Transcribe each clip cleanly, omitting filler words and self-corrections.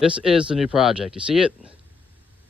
This is the new project. You see it?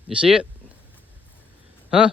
You see it? Huh?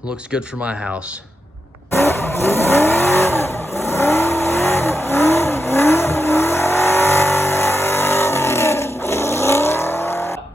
Looks good for my house.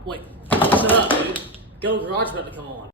Wait, shut up, dude. Ghetto Garage about to come on.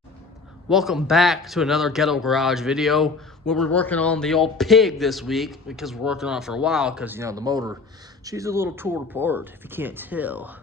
Welcome back to another Ghetto Garage video where we're working on the old pig this week because we're working on it for a while because, you know, the motor, she's a little torn apart if you can't tell.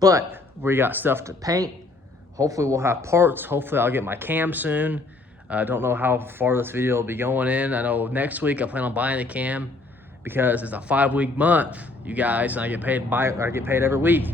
But we got stuff to paint. Hopefully we'll have parts. Hopefully I'll get my cam soon. I don't know how far this video will be going in. I know next week I plan on buying a cam because it's a 5-week month, you guys, and I get paid every week.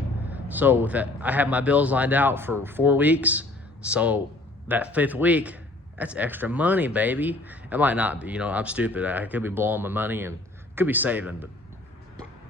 So that I have my bills lined out for 4 weeks. So that 5th week, that's extra money, baby. It might not be, you know, I'm stupid. I could be blowing my money and could be saving,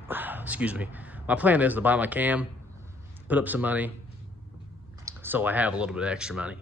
but excuse me. My plan is to buy my cam, put up some money, so I have a little bit of extra money.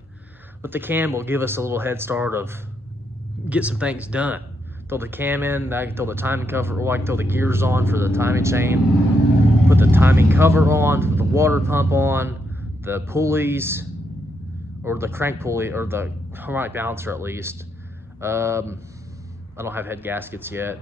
But the cam will give us a little head start of get some things done. Throw the cam in, I can throw the timing cover, or I can throw the gears on for the timing chain, put the timing cover on, put the water pump on, the pulleys, or the crank pulley, or the harmonic balancer at least. I don't have head gaskets yet.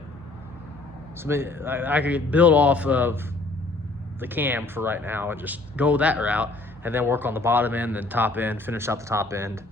So I could build off of the cam for right now and just go that route and then work on the bottom end and top end, finish out the top end.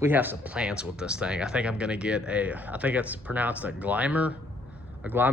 We have some plans with this thing. I think I'm gonna get I think it's pronounced a Glimmer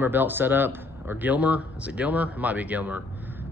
belt setup, or Gilmer, is it Gilmer? It might be Gilmer.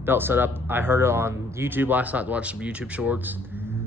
Belt setup, I heard it on YouTube last night, watched some YouTube shorts.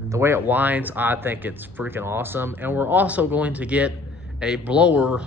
The way it winds, I think it's freaking awesome. And we're also going to get a blower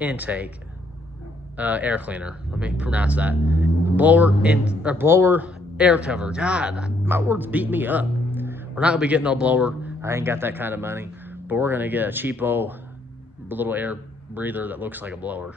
intake, air cleaner. Let me pronounce that. Blower air cover. God, my words beat me up. We're not gonna be getting no blower. I ain't got that kind of money. But we're gonna get a cheapo little air breather that looks like a blower.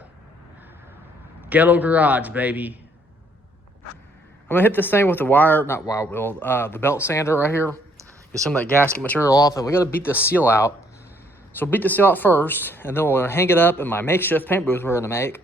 Ghetto Garage, baby. I'm gonna hit this thing with the the belt sander right here. Get some of that gasket material off, and we gotta beat this seal out. So beat the seal out first, and then we'll hang it up in my makeshift paint booth we're gonna make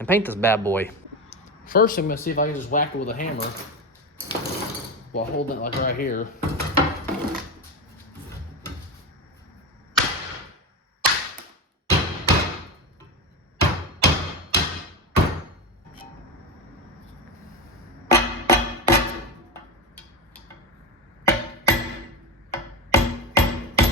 and paint this bad boy. First, I'm gonna see if I can just whack it with a hammer while holding it like right here.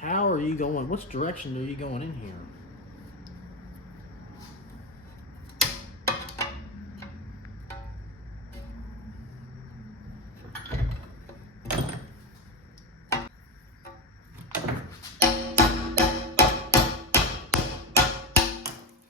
How are you going? Which direction are you going in here?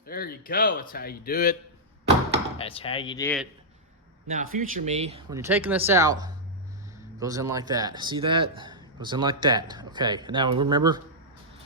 There you go. That's how you do it. That's how you do it. Now, future me, when you're taking this out, goes in like that. See that? Goes in like that. Okay, now remember,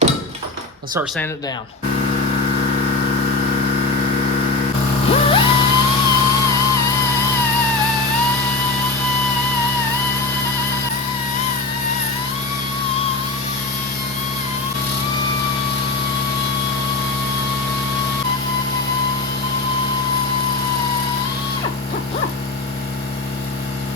let's start sanding it down.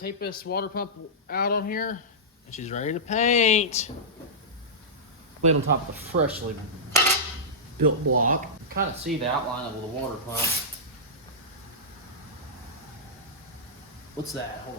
Tape this water pump out on here, and she's ready to paint. Lay it on top of the freshly built block. Kind of see the outline of the water pump. What's that? Hold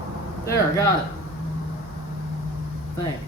on. There, I got it. Thank you.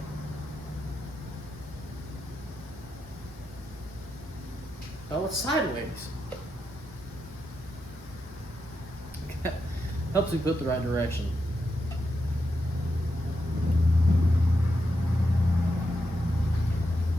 Oh, it's sideways. Helps me put the right direction.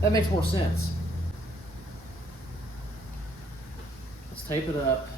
That makes more sense. Let's tape it up.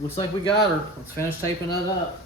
Looks like we got her. Let's finish taping it up.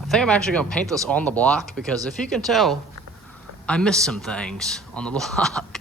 I think I'm actually gonna paint this on the block because if you can tell, I missed some things on the block.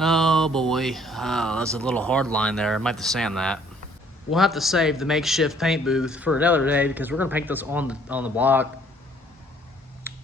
Oh boy, oh, that's a little hard line there. I might have to sand that. We'll have to save the makeshift paint booth for another day because we're gonna paint this on the block.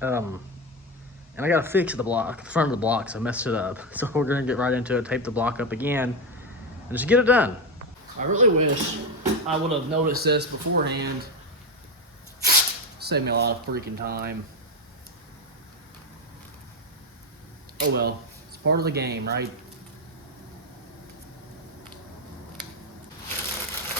And I gotta fix the block, the front of the block, so I messed it up. So we're gonna get right into it, tape the block up again, and just get it done. I really wish I would have noticed this beforehand. Saved me a lot of freaking time. Oh well, it's part of the game, right?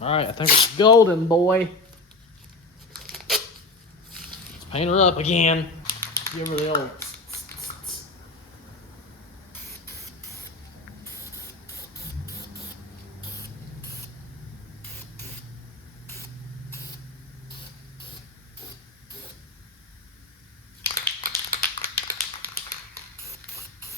All right, I think it's golden, boy. Let's paint her up again. Give her the old.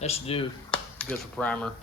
That should do good for primer.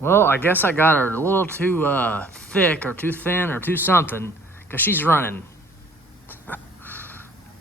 Well, I guess I got her a little too thick or too thin or too something because she's running.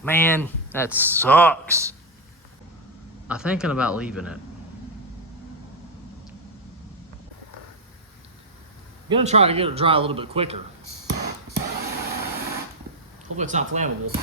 Man, that sucks. I'm thinking about leaving it. I'm gonna try to get her dry a little bit quicker. Hopefully it's not flammable.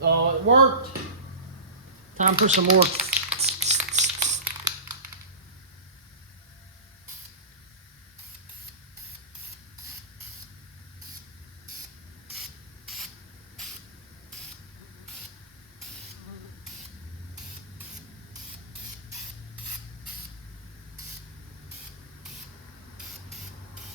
Oh, it worked. Time for some more.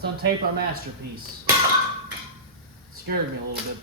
Let's untape our masterpiece. Scared me a little bit.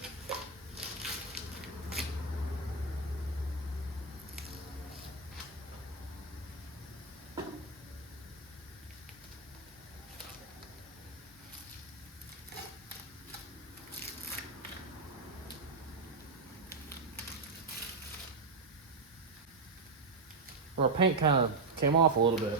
Our paint kind of came off a little bit.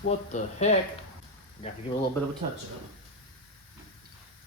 What the heck? Got to give it a little bit of a touch up.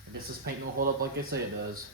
I guess this paint will hold up like they say it does.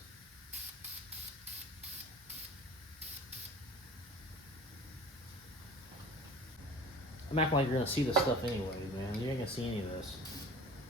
I'm acting like you're gonna see this stuff anyways, man. You ain't gonna see any of this.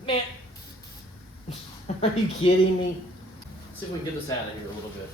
Man! Are you kidding me? Let's see if we can get this out of here a little bit.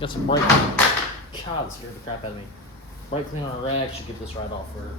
Got some bright cleaner. God, that scared the crap out of me. Bright cleaner on a rag should get this right off for her.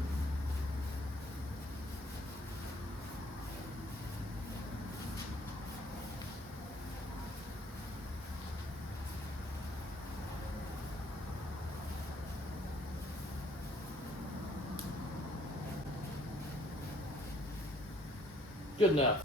Good enough.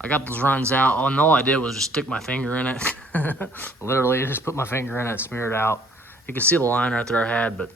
I got those runs out, and all I did was just stick my finger in it. Literally, just put my finger in it, smear it out. You can see the line right there I had, but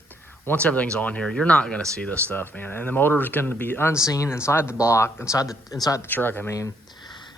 once everything's on here, you're not gonna see this stuff, man. And the motor's gonna be unseen inside the block, inside the truck. I mean,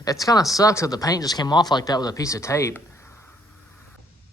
it's kind of sucks that the paint just came off like that with a piece of tape.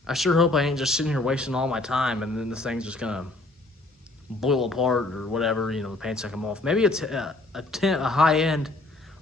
I sure hope I ain't just sitting here wasting all my time, and then this thing's just gonna boil apart or whatever, you know, the paint's gonna come off. Maybe it's a high end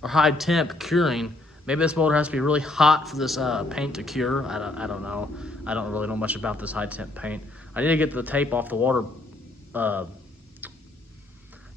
or high temp curing. Maybe this motor has to be really hot for this paint to cure. I don't know. I don't really know much about this high temp paint. I need to get the tape off the water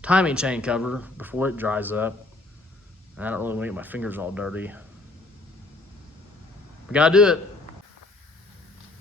timing chain cover before it dries up. And I don't really want to get my fingers all dirty. We gotta do it.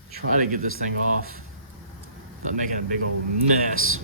Try to get this thing off, not making a big old mess.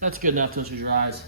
That's good enough till she dries.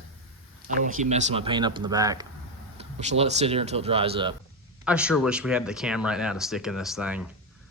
I don't want to keep messing my paint up in the back. We should let it sit here until it dries up. I sure wish we had the cam right now to stick in this thing.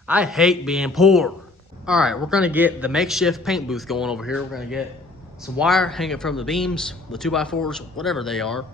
I hate being poor. All right, we're gonna get the makeshift paint booth going over here. We're gonna get some wire, hang it from the beams, the 2x4s, whatever they are,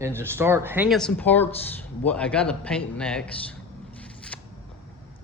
and just start hanging some parts. What I gotta paint next.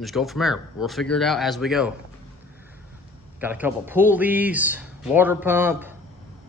Just go from there. We'll figure it out as we go. Got a couple pulleys, water pump,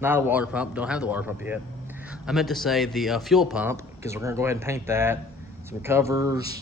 not a water pump, don't have the water pump yet. I meant to say the fuel pump, because we're gonna go ahead and paint that. Some covers,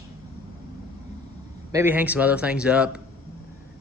maybe hang some other things up,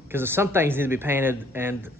because some things need to be painted and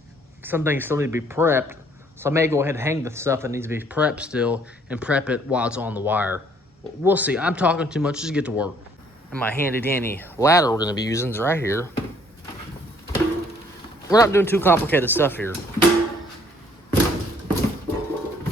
some things still need to be prepped. So I may go ahead and hang the stuff that needs to be prepped still and prep it while it's on the wire. We'll see. I'm talking too much, just get to work. And my handy dandy ladder we're gonna be using is right here. We're not doing too complicated stuff here.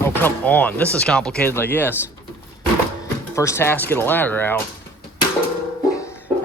Oh, come on. This is complicated, I guess. First task, get a ladder out.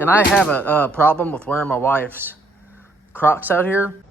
And I have a problem with wearing my wife's Crocs out here.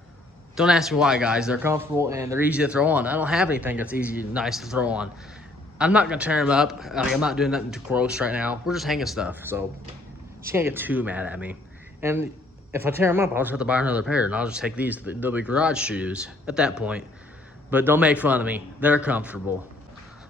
Don't ask me why, guys. They're comfortable and they're easy to throw on. I don't have anything that's easy and nice to throw on. I'm not going to tear them up. Like, I'm not doing nothing too gross right now. We're just hanging stuff, so she can't get too mad at me. And if I tear them up, I'll just have to buy another pair, and I'll just take these. They'll be garage shoes at that point. But don't make fun of me. They're comfortable.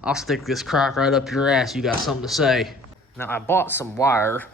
I'll stick this crock right up your ass. You got something to say. Now, I bought some wire,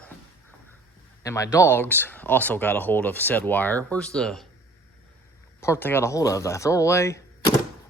and my dogs also got a hold of said wire. Where's the part they got a hold of? Did I throw it away?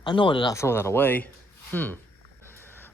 I know I did not throw that away.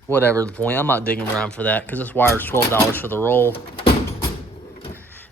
Whatever the point. I'm not digging around for that, because this wire is $12 for the roll.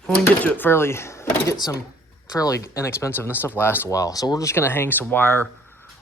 We can get to it get some fairly inexpensive, and this stuff lasts a while. So we're just going to hang some wire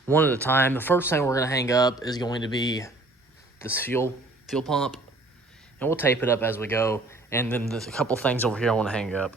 one at a time. The first thing we're going to hang up is going to be this fuel pump, and we'll tape it up as we go. And then there's a couple things over here I want to hang up.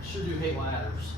I sure do hate ladders.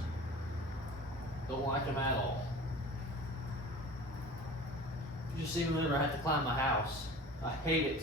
Don't like them at all. You just see me whenever I have to climb my house. I hate it.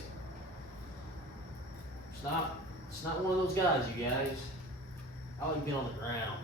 It's not one of those guys, you guys. I like being on the ground.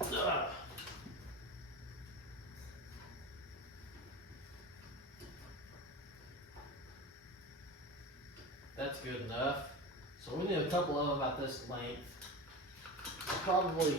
Ugh. That's good enough. So we need a couple of them about this length. Probably,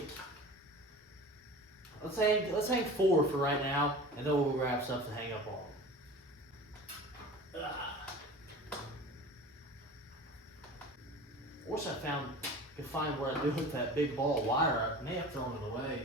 let's hang 4 for right now, and then we'll grab stuff to hang up on. I wish I could find where I do with that big ball of wire. I may have thrown it away.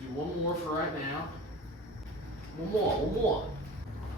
Do one more for right now. One more.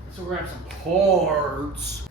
Let's go grab some parts.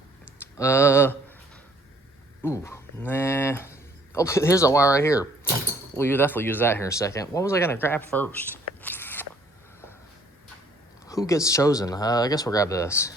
Ooh, nah. Oh, here's a wire right here. We'll definitely use that here in a second. What was I gonna grab first? Who gets chosen? I guess we'll grab this.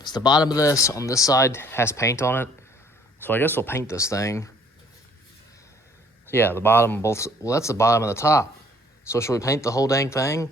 It's the bottom of this on this side has paint on it. So I guess we'll paint this thing. Yeah, the bottom both. Well, that's the bottom and the top. So should we paint the whole dang thing?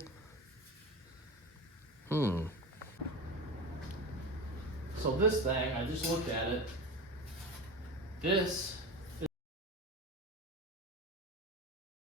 So this thing, I just looked at it. This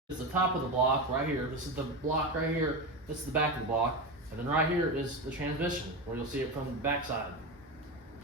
is the top of the block right here. This is the block right here. This is the back of the block. And then right here is the transmission, where you'll see it from the back side.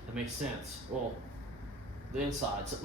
That makes sense. Well, the inside. So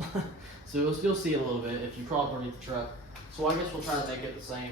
you'll see it a little bit if you crawl underneath the truck. So I guess we'll try to make it the same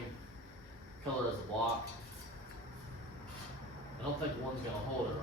color as the block. I don't think one's gonna hold it right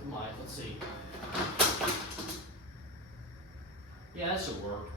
It might. Let's see. Yeah, that should work.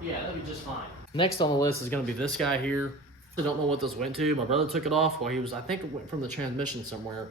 Yeah, that'd be just fine. Next on the list is going to be this guy here. I don't know what this went to. My brother took it off while he was, I think it went from the transmission somewhere.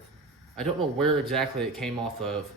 I don't know where exactly it came off of,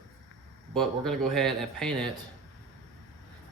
but we're going to go ahead and paint it.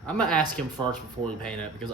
I'm going to ask him first before we paint it, because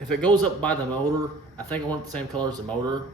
if it goes up by the motor, I think I want it the same color as the motor.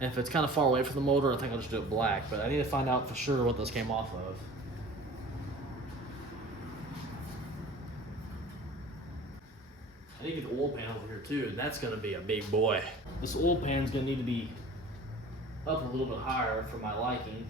And if it's kind of far away from the motor, I think I'll just do it black. But I need to find out for sure what this came off of. I need to get the oil pan over here too, and that's gonna be a big boy. This oil pan's gonna need to be up a little bit higher for my liking.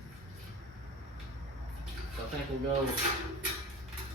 So I think we'll go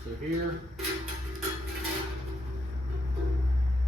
through here.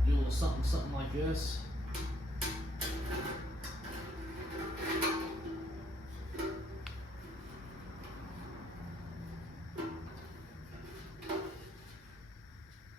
Do a little something like this.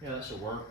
Yeah, that should work.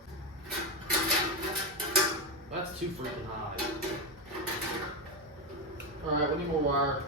That's too freaking high. Alright, we need more wire.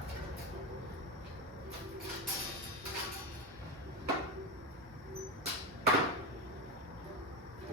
The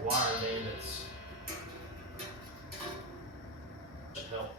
wire bandits. Should help.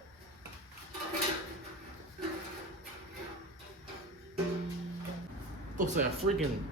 Looks like a freaking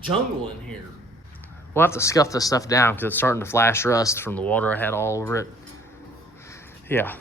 jungle in here. We'll have to scuff this stuff down because it's starting to flash rust from the water I had all over it. Yeah.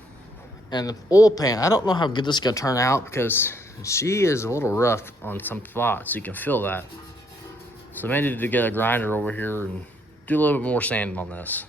And the oil pan, I don't know how good this is going to turn out because she is a little rough on some spots. You can feel that. So I may need to get a grinder over here and do a little bit more sanding on this.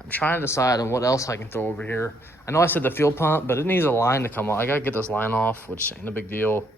I'm trying to decide on what else I can throw over here. I know I said the fuel pump, but it needs a line to come off. I got to get this line off, which ain't a big deal.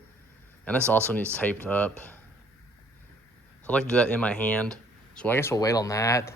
And this also needs taped up. So I'd like to do that in my hand. So I guess we'll wait on that.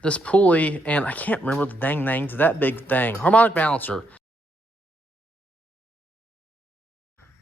This pulley, and I can't remember the dang name to that big thing. Harmonic balancer.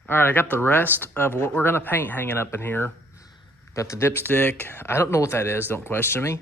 All right, I got the rest of what we're gonna paint hanging up in here. Got the dipstick. I don't know what that is, don't question me.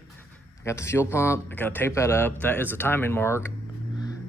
I got the fuel pump, I gotta tape that up. That is the timing mark.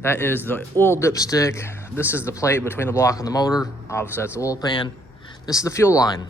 That is the oil dipstick. This is the plate between the block and the motor. Obviously that's the oil pan. This is the fuel line.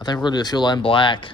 I think we're gonna do the fuel line black.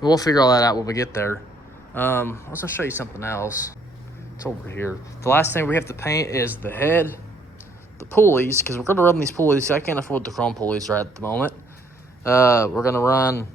We'll figure all that out when we get there. I was gonna show you something else. It's over here. The last thing we have to paint is the head, the pulleys, because we're gonna run these pulleys. I can't afford the chrome pulleys right at the moment. We're gonna run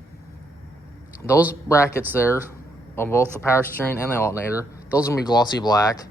those brackets there on both the power steering and the alternator. Those are gonna be glossy black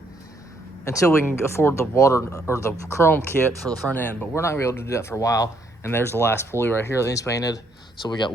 until we can afford the water or the chrome kit for the front end, but we're not gonna be able to do that for a while. And there's the last pulley right here that needs painted. So we got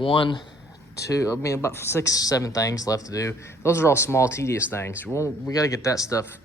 about 6, 7 things left to do. Those are all small, tedious things. We got to get that stuff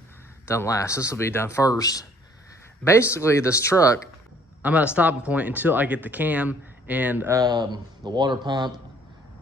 done last. This will be done first. Basically, this truck, I'm at a stopping point until I get the cam and the water pump,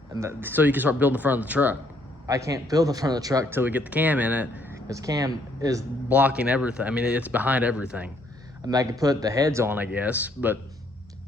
and so you can start building the front of the truck. I can't build the front of the truck till we get the cam in it, because cam is blocking everything. I mean, it's behind everything. I mean, I could put the heads on, I guess, but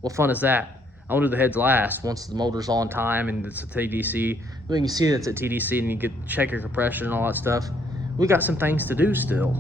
what fun is that? I want to do the heads last once the motor's on time and it's at TDC. We can see that it's at TDC and you get check your compression and all that stuff. We got some things to do still.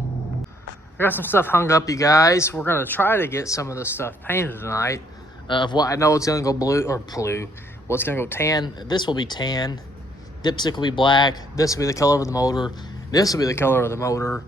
I got some stuff hung up, you guys. We're gonna try to get some of this stuff painted tonight. Of what I know, it's gonna go blue. Well, it's gonna go tan. This will be tan. Dipstick will be black. This will be the color of the motor. This will be the color of the motor.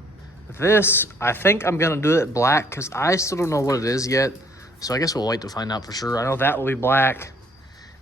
This, I think I'm gonna do it black because I still don't know what it is yet. So I guess we'll wait to find out for sure. I know that will be black,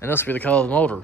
and this will be the color of the motor.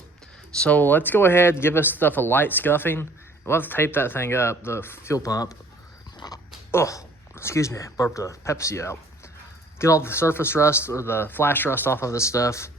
So let's go ahead and give this stuff a light scuffing. We'll have to tape that thing up, the fuel pump. Oh, excuse me, I burped a Pepsi out. Get all the surface rust or the flash rust off of this stuff.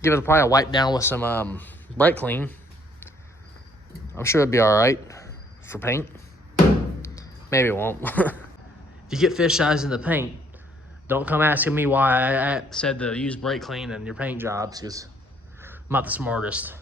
Give it probably a wipe down with some brake clean. I'm sure it'll be all right for paint. Maybe it won't. If you get fish eyes in the paint, don't come asking me why I said to use brake clean in your paint jobs, because I'm not the smartest.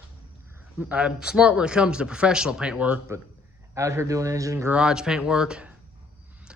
I'm smart when it comes to professional paint work, but out here doing engine garage paint work,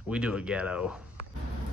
we do it ghetto.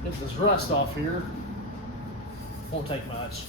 Get this rust off here. Won't take much.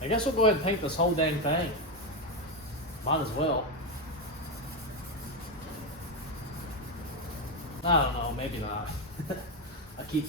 I guess we'll go ahead and paint this whole dang thing. Might as well. I don't know, maybe not. I keep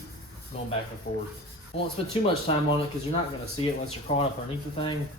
going back and forth. I won't spend too much time on it because you're not going to see it unless you're crawling up underneath the thing.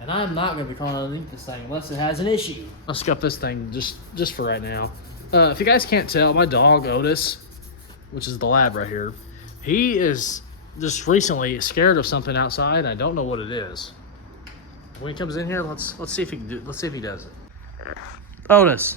And I'm not going to be crawling underneath this thing unless it has an issue. I'll scuff this thing just for right now. If you guys can't tell, my dog Otis, which is the lab right here, he is just recently scared of something outside. I don't know what it is. When he comes in here, let's see if he can do. Let's see if he does it. Otis,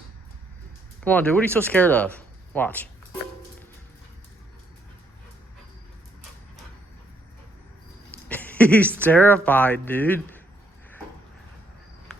come on, dude. What are you so scared of? Watch. He's terrified, dude.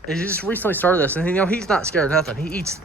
He just recently started this, and you know he's not scared of nothing. He eats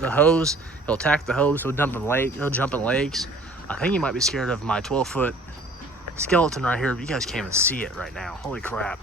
the hose. He'll attack the hose. He'll jump in lakes. I think he might be scared of my 12-foot skeleton right here. You guys can't even see it right now. Holy crap!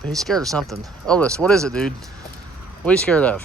But he's scared of something. Otis, what is it, dude? What are you scared of?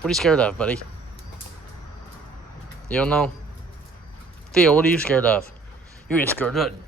What are you scared of, buddy? You don't know? Theo, what are you scared of? You ain't scared of nothing.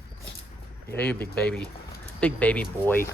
Yeah, you big baby. Big baby boy.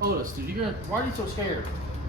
Otis, dude, why are you so scared?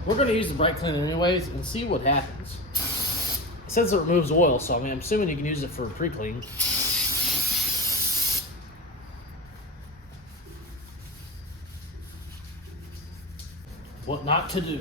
We're gonna use the brake cleaner anyways and see what happens. It says it removes oil, so I mean I'm assuming you can use it for pre-clean. What not to do.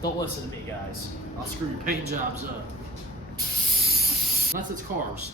Don't listen to me, guys. I'll screw your paint jobs up. Unless it's cars.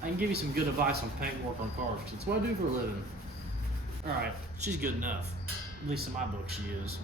I can give you some good advice on paint work on cars. It's what I do for a living. Alright, she's good enough. At least in my book she is.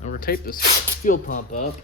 I'm gonna tape this fuel pump up. It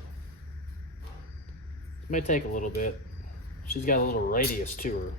may take a little bit. She's got a little radius to her.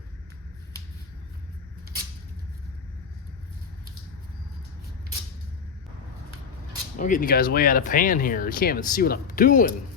I'm getting you guys way out of pan here. You can't even see what I'm doing.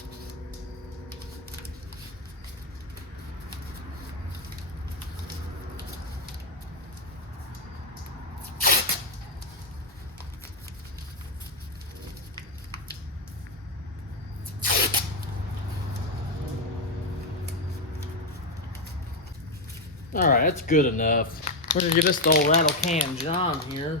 All right, that's good enough. We're gonna give this the old rattle can John here.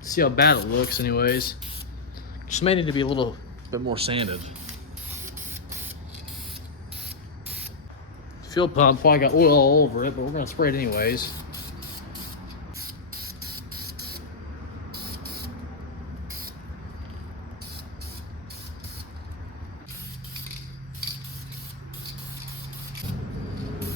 See how bad it looks anyways. Just may need to be a little bit more sanded. Fuel pump probably got oil all over it, but we're gonna spray it anyways.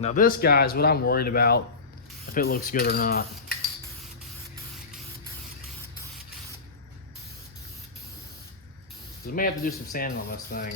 Now this, guys, what I'm worried about, if it looks good or not. We may have to do some sanding on this thing.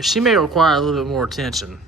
She may require a little bit more attention.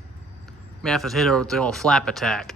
May have to hit her with the old flap attack.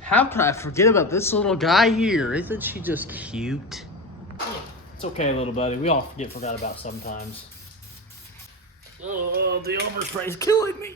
How could I forget about this little guy here? Isn't she just cute? It's okay, little buddy. We all forgot about sometimes. Oh, the overspray is killing me.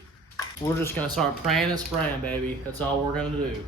We're just gonna start praying and spraying, baby. That's all we're gonna do.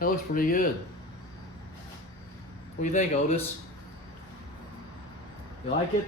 That looks pretty good. What do you think, Otis? You like it?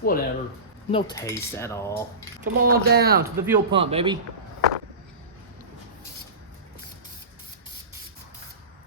Whatever. No taste at all. Come on down to the fuel pump, baby.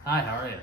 Hi, how are you?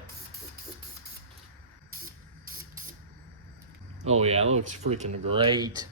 Oh yeah, it looks freaking great.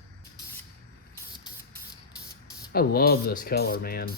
I love this color, man.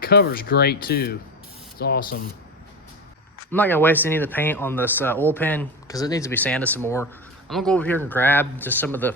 Cover's great too. It's awesome. I'm not gonna waste any of the paint on this oil pen because it needs to be sanded some more. I'm gonna go over here and grab just some of the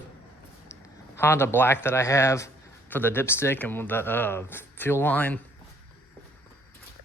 Honda black that I have. for the dipstick and with the fuel line.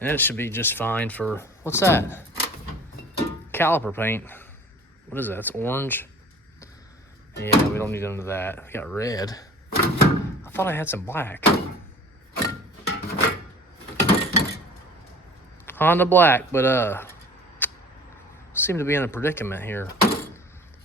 And it should be just fine for, what's that? Caliper paint. What is that? It's orange. Yeah, we don't need none of that. We got red. I thought I had some black. Honda black, but seem to be in a predicament here.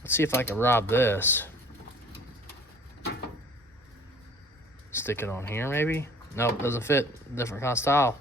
Let's see if I can rob this. Stick it on here, maybe? Nope, doesn't fit. Different kind of style.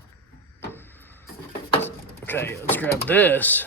Okay, let's grab this.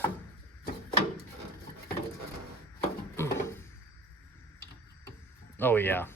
Oh yeah,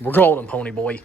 we're golden, pony boy.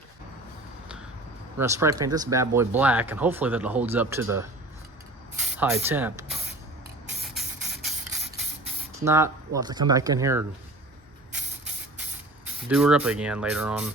We're gonna spray paint this bad boy black, and hopefully that it holds up to the high temp. If not, we'll have to come back in here and do her up again later on.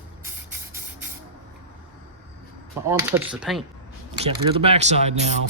My arm touched the paint. Can't forget the backside now.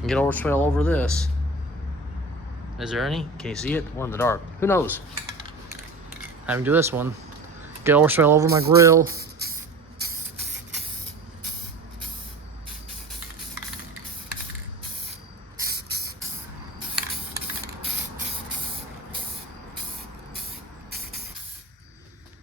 And get over swale over this. Is there any? Can you see it? Or in the dark? Who knows? Having to do this one. Get over swale over my grill.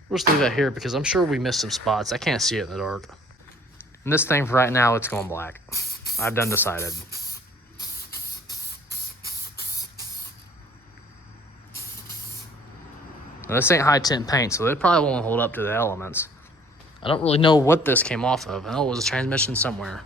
We'll just leave that here because I'm sure we missed some spots. I can't see it in the dark. And this thing for right now, it's going black. I've done decided. Now, this ain't high temp paint, so it probably won't hold up to the elements. I don't really know what this came off of. I know it was a transmission somewhere.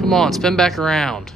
Come on, spin back around.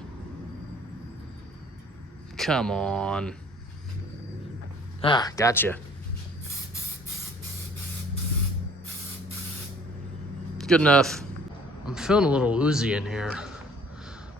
Come on. Ah, gotcha. Good enough. I'm feeling a little woozy in here.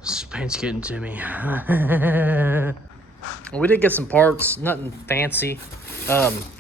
This paint's getting to me. Well, we did get some parts, nothing fancy.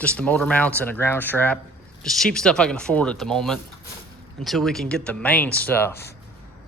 Just the motor mounts and a ground strap. Just cheap stuff I can afford at the moment until we can get the main stuff.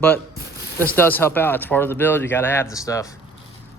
But this does help out. It's part of the build. You got to have the stuff.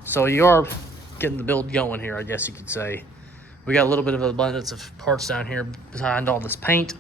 So you are getting the build going here, I guess you could say. We got a little bit of an abundance of parts down here behind all this paint.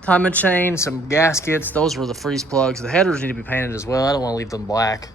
Timing chain, some gaskets. Those were the freeze plugs. The headers need to be painted as well. I don't want to leave them black.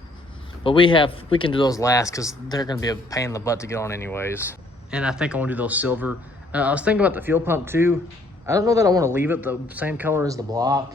But we can do those last because they're going to be a pain in the butt to get on anyways. And I think I want to do those silver. I was thinking about the fuel pump too. I don't know that I want to leave it the same color as the block.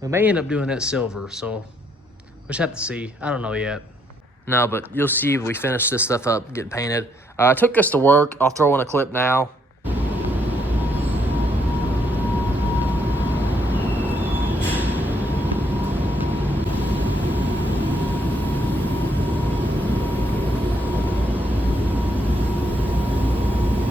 We may end up doing that silver, so we just have to see. I don't know yet. No, but you'll see we finish this stuff up, getting painted. I took this to work. I'll throw in a clip now.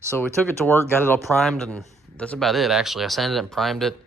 So we took it to work, got it all primed, and that's about it, actually. I sanded it and primed it.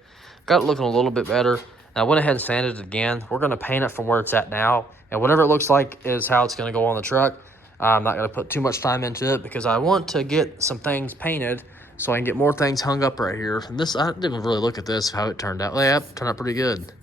Got it looking a little bit better. And I went ahead and sanded it again. We're going to paint it from where it's at now. And whatever it looks like is how it's going to go on the truck. I'm not going to put too much time into it because I want to get some things painted so I can get more things hung up right here. And this, I didn't really look at this, how it turned out. Well, yeah, it turned out pretty good.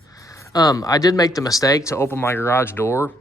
I did make the mistake to open my garage door.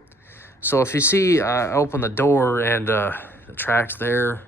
So if you see I open the door and the tracks there,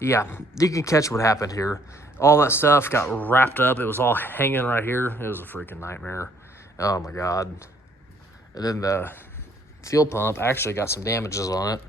yeah, you can catch what happened here. All that stuff got wrapped up. It was all hanging right here. It was a freaking nightmare. Oh my God. And then the fuel pump actually got some damages on it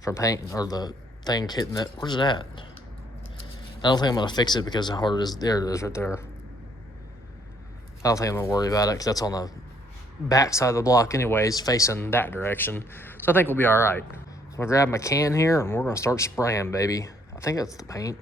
from paint, or the thing hitting it. Where's it at? I don't think I'm gonna fix it because how hard it is. There it is right there. I don't think I'm gonna worry about it because that's on the back side of the block anyways, facing that direction. So I think we'll be all right. I'm gonna grab my can here and we're gonna start spraying, baby. I think that's the paint.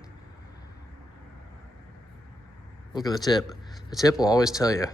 Look at the tip. The tip will always tell you.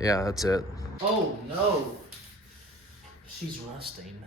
Yeah, that's it. Oh no, she's rusting.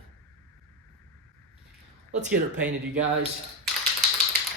Let's get her painted, you guys.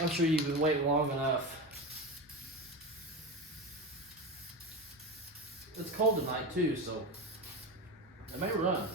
I'm sure you've been waiting long enough. It's cold tonight too, so it may run.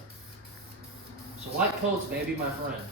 So light coats, baby, my friend.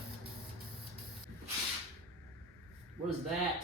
What is that?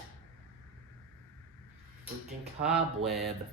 Freaking cobweb.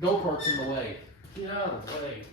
Go-kart's in the way. Get out of the way.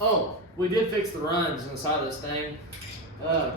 Oh, we did fix the runs inside of this thing.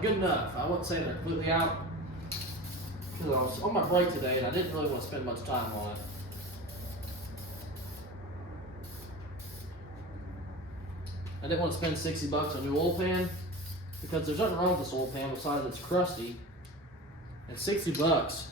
Good enough. I wouldn't say they're completely out, because I was on my break today and I didn't really want to spend much time on it. I didn't want to spend $60 on a new oil pan, because there's nothing wrong with this oil pan besides it's crusty. And $60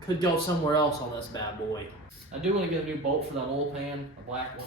could go somewhere else on this bad boy. I do want to get a new bolt for that oil pan, a black one.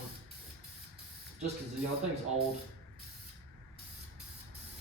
Just because, you know, the thing's old.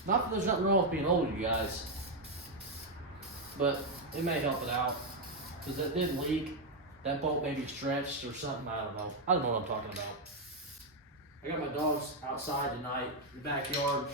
Not that there's nothing wrong with being old, you guys. But it may help it out. Because it did leak. That bolt may be stretched or something, I don't know. I don't know what I'm talking about. I got my dogs outside tonight in the backyard.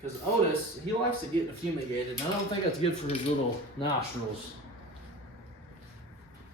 Because Otis, he likes to get fumigated, and I don't think that's good for his little nostrils.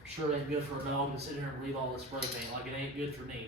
Sure ain't good for a dog to sit here and leave all this spray paint like it ain't good for me.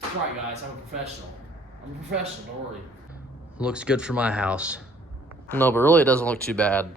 That's right, guys, I'm a professional. I'm a professional, don't worry. Looks good for my house. No, but really it doesn't look too bad.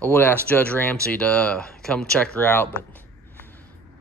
I would ask Judge Ramsey to come check her out, but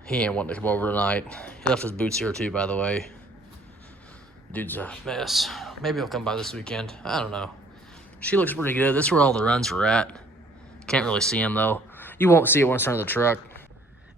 he ain't wanting to come over tonight. He left his boots here too, by the way. Dude's a mess. Maybe he'll come by this weekend. I don't know. She looks pretty good. This is where all the runs were at. Can't really see them, though. You won't see it once you're in the truck.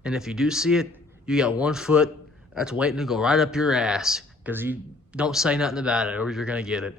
And if you do see it, you got 1 foot that's waiting to go right up your ass, because you don't say nothing about it or you're going to get it.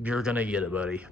You're going to get it, buddy.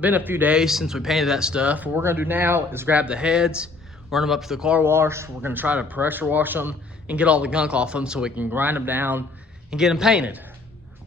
Been a few days since we painted that stuff. What we're going to do now is grab the heads, run them up to the car wash. We're going to try to pressure wash them and get all the gunk off them so we can grind them down and get them painted.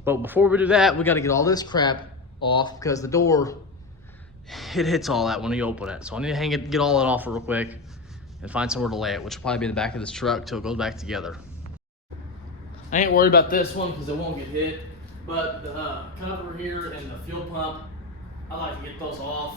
But before we do that, we got to get all this crap off, because the door, it hits all that when you open it. So I need to get all that off real quick and find somewhere to lay it, which will probably be in the back of this truck till it goes back together. I ain't worried about this one because it won't get hit, but the cover here and the fuel pump, I like to get those off.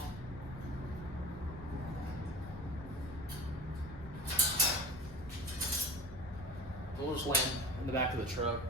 We'll just land in the back of the truck.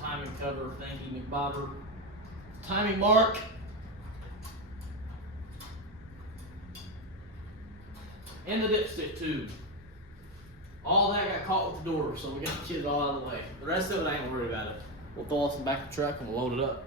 Timing cover, thank you, McBobber. Timing mark. And the dipstick tube. All that got caught with the door, so we got to get it all out of the way. The rest of it, I ain't worried about it. We'll throw this in the back of the truck and we'll load it up.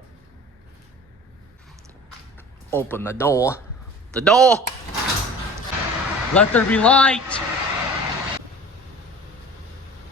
Open the door. The door! Let there be light!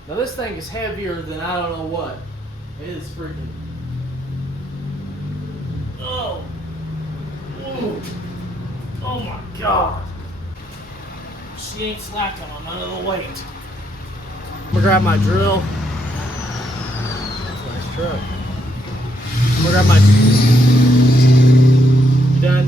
Now this thing is heavier than I don't know what. It is freaking. Oh. Ooh. Oh my God. She ain't slacking on none of the weight. I'm gonna grab my drill. That's a nice truck. I'm gonna grab my. You done?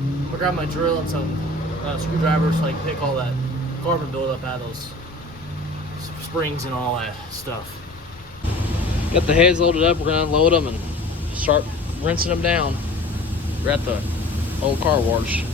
I'm gonna grab my drill and some screwdrivers so I can pick all that carbon buildup out of those springs and all that stuff. Got the heads loaded up. We're gonna unload them and start rinsing them down. We're at the old car wash.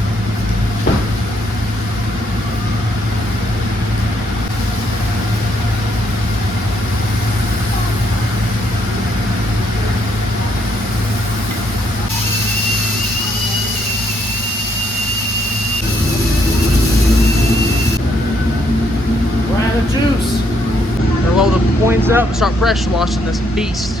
Points up and start pressure washing this these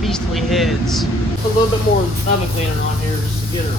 beastly heads. Put a little bit more oven cleaner on here just to get her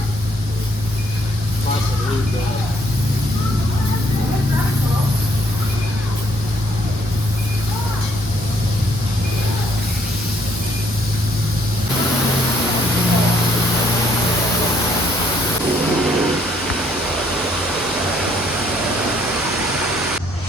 nice and lubed up.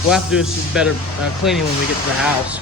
We'll have to do some better cleaning when we get to the house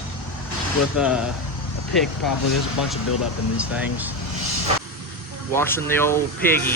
with a pick. Probably there's a bunch of buildup in these things. Washing the old piggy.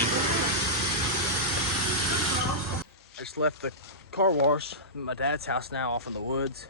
I just left the car wash at my dad's house now, off in the woods.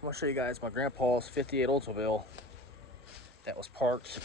I'm gonna show you guys my grandpa's 58 Oldsmobile that was parked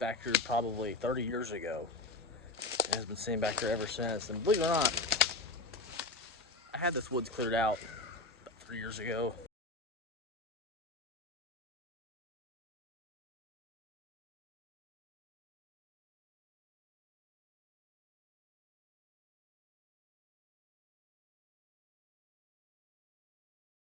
back here probably 30 years ago. It has been sitting back there ever since. And believe it or not, I had this woods cleared out about 3 years ago.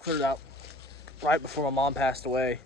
Cleared out right before my mom passed away.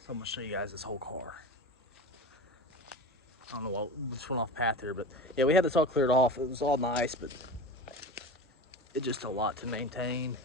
So I'm gonna show you guys this whole car. I don't know what, just went off path here, but yeah, we had this all cleared off. It was all nice, but it's just a lot to maintain.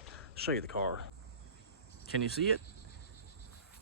I'll show you the car. Can you see it?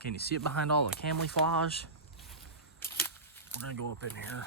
Can you see it behind all the camouflage? We're gonna go up in here.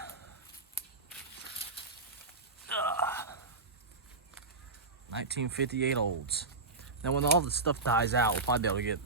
1958 Olds. Now when all this stuff dies out, we'll probably be able to get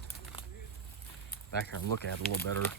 back here and look at it a little better.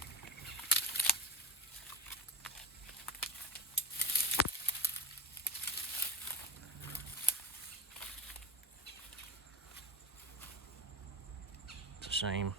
It's a shame.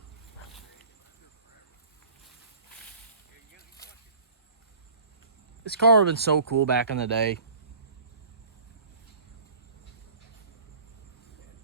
This car would have been so cool back in the day.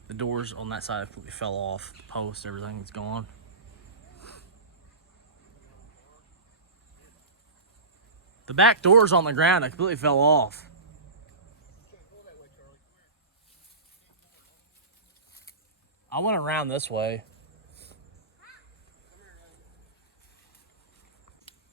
The doors on that side completely fell off. The post, everything's gone. The back door's on the ground. It completely fell off. I went around this way.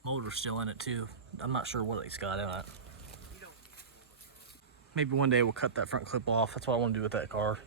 Motor's still in it too. I'm not sure what it's got in it. Maybe one day we'll cut that front clip off. That's what I want to do with that car.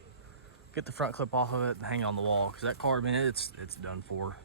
Get the front clip off of it and hang it on the wall, because that car, I mean, it's done for.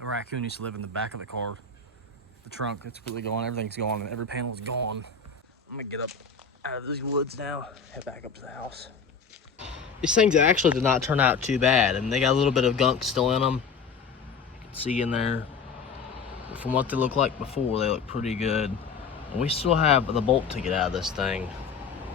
A raccoon used to live in the back of the car. The trunk, it's completely gone. Everything's gone, and every panel's gone. I'm gonna get up out of these woods now, head back up to the house. These things actually did not turn out too bad, and they got a little bit of gunk still in them. You can see in there. But from what they looked like before, they look pretty good. And we still have the bolt to get out of this thing.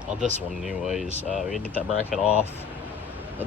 Well, this one anyways. We can get that bracket off.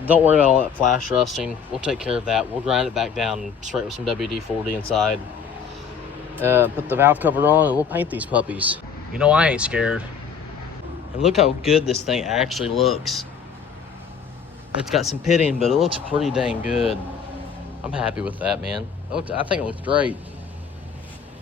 Don't worry about all that flash rusting. We'll take care of that. We'll grind it back down straight with some WD-40 inside. Put the valve cover on and we'll paint these puppies. You know I ain't scared. And look how good this thing actually looks. It's got some pitting, but it looks pretty dang good. I'm happy with that, man. I think it looks great.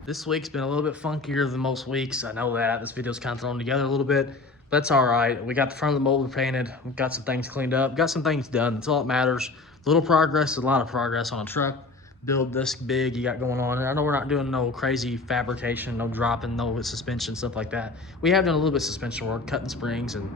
This week's been a little bit funkier than most weeks. I know that. This video's kind of thrown together a little bit. That's all right. We got the front of the motor painted. We've got some things cleaned up. Got some things done. That's all that matters. Little progress is a lot of progress on a truck build this big you got going on. I know we're not doing no crazy fabrication, no dropping, no suspension, stuff like that. We have done a little bit of suspension work, cutting springs, and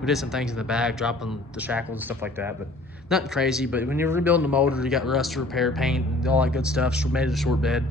we did some things in the bag, dropping the shackles and stuff like that, but nothing crazy. But when you're rebuilding the motor, you got rust to repair, paint, and all that good stuff. So made it a short bed.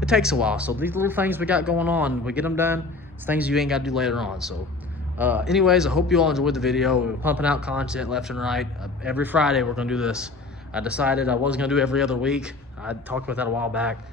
It takes a while. So these little things we got going on, we get them done. It's things you ain't got to do later on. So anyways, I hope you all enjoyed the video. We're pumping out content left and right. Every Friday we're going to do this. I decided I was going to do every other week. I talked about that a while back.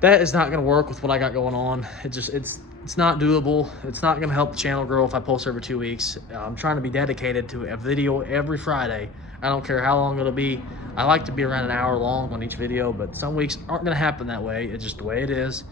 That is not going to work with what I got going on. It's not doable. It's not going to help the channel grow if I post every 2 weeks. I'm trying to be dedicated to a video every Friday. I don't care how long it'll be. I like to be around an hour long on each video, but some weeks aren't going to happen that way. It's just the way it is.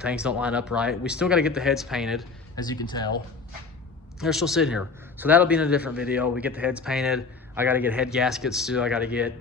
Things don't line up right. We still got to get the heads painted, as you can tell. They're still sitting here. So that'll be in a different video. We get the heads painted. I got to get head gaskets too. I got to get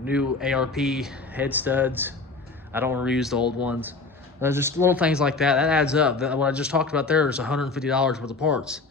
new ARP head studs. I don't want to reuse the old ones. There's just little things like that. That adds up. What I just talked about there is $150 worth of parts.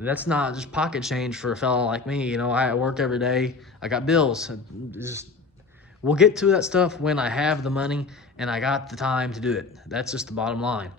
That's not just pocket change for a fella like me. You know, I work every day. I got bills. We'll get to that stuff when I have the money and I got the time to do it. That's just the bottom line.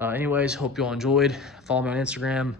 Anyways, hope you all enjoyed. Follow me on Instagram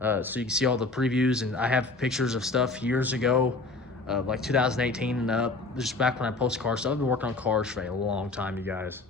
so you can see all the previews. And I have pictures of stuff years ago, like 2018 and up. Just back when I post car stuff. I've been working on cars for a long time, you guys.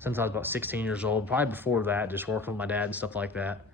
Since I was about 16 years old. Probably before that, just working with my dad and stuff like that.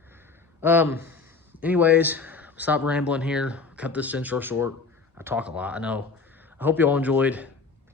Anyways, stop rambling here. Cut this intro short. I talk a lot, I know. I hope you all enjoyed.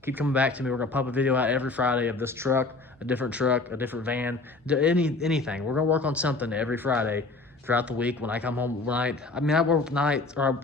Keep coming back to me. We're gonna pump a video out every Friday of this truck, a different van, anything. We're gonna work on something every Friday throughout the week. When I come home, I work nights, or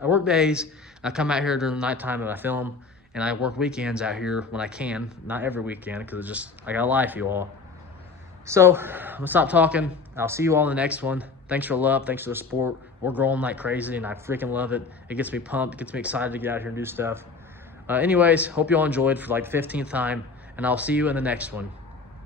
I work days. I come out here during the nighttime and I film, and I work weekends out here when I can. Not every weekend, because I got a life, you all. So I'm gonna stop talking. I'll see you all in the next one. Thanks for the love. Thanks for the support. We're growing like crazy, and I freaking love it. It gets me pumped. It gets me excited to get out here and do stuff. Anyways, hope you all enjoyed for like the 15th time, and I'll see you in the next one.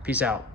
Peace out.